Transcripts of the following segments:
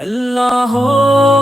اللہ ہو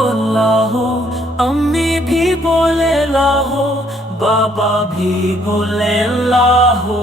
اللہ ہو، امی بھی بولے اللہ ہو، بابا بھی بولے اللہ ہو،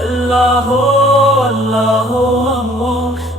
اللہ ہو اللہ ہو،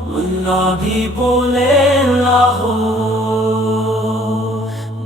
منا بھی بولے اللہ ہو،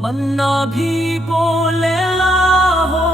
منا بھی بولے اللہ ہو،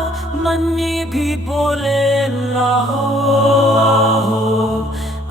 منی بھی بولے اللہ ہو،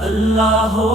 اللہ ہو،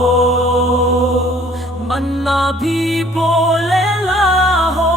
منا بھی بولے اللہ ہو،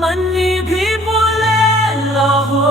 منی بھی بولے اللہ ہو،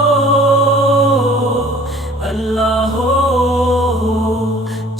اللہ ہو،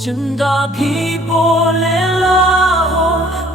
چندہ بھی بولے اللہ ہو،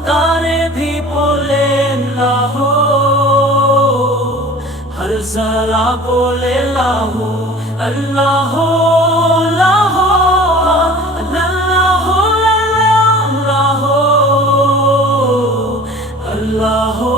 تارے بھی بولے اللہ ہو، ہر ذرا بولے اللہ ہو، اللہ ہو اللہ ہو، اللہ ہو اللہ ہو، اللہ ہو اللہ ہو،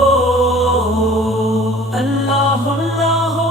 اللہ ہو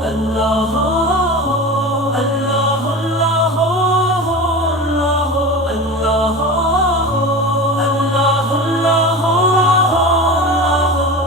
اللہ ہو، اللہ ہو اللہ ہو، اللہ ہو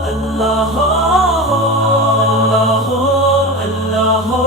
اللہ ہو، اللہ ہو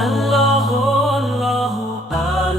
اللہ ہو، اللہ ہو،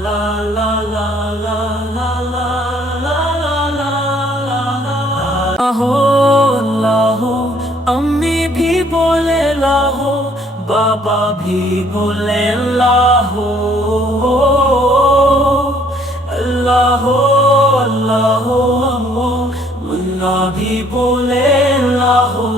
لا لا لا لا لا لا اللہ ہو، امی بھی بولے اللہ ہو، بابا بھی بولے اللہ ہو، اللہ ہو اللہ ہو، منا بھی بولے اللہ ہو،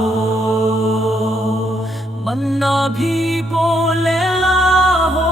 منا بھی بولے اللہ ہو،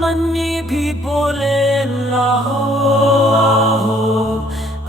منی بھی بولے اللہ ہو،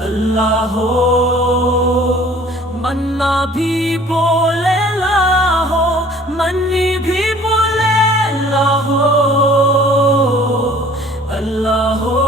اللہ ہو، منا بھی بولے اللہ ہو، منی بھی بولے اللہ ہو، اللہ ہو،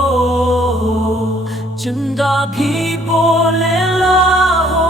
چندہ بھی بولے اللہ ہو،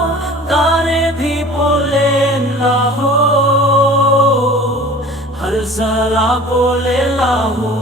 تارے بھی بولے اللہ ہو، ہر ذرا بولے اللہ ہو،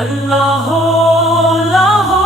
اللہ ہو اللہ ہو،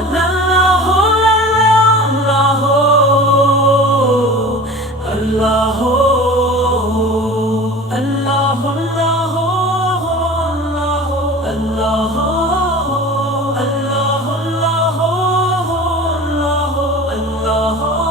اللہ ہو اللہ ہو، اللہ ہو اللہ ہو، اللہ ہو اللہ ہو، اللہ ہو اللہ ہو، اللہ ہو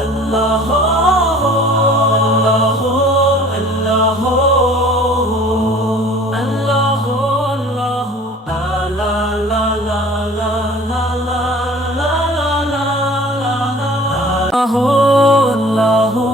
اللہ ہو، اللہ ہو اللہ ہو، اللہ ہو، لا لا لا لا لا اللہ ہو،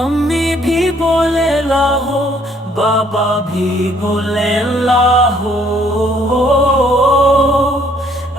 امی بھی بولے اللہ ہو، بابا بھی بولے اللہ ہو،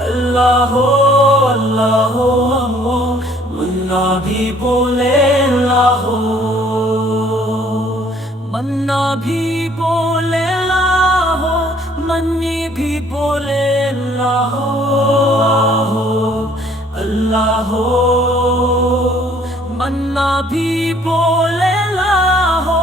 اللہ ہو اللہ ہو، منا بھی بولے اللہ ہو، منا بھی بولے اللہ ہو، منی بھی بولے اللہ ہو، اللہ ہو، منا بھی بولے اللہ ہو،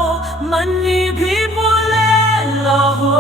منی بھی بولے اللہ ہو،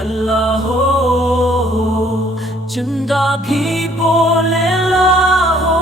اللہ ہو، چندہ بھی بولے اللہ ہو،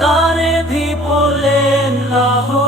تارے بھی بولے اللہ ہو،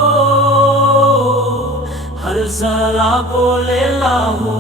ہر ذرا بولے اللہ ہو،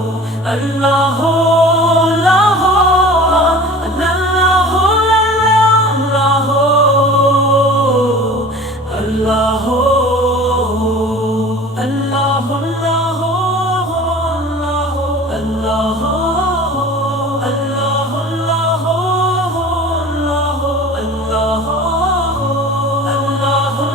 اللہ ہو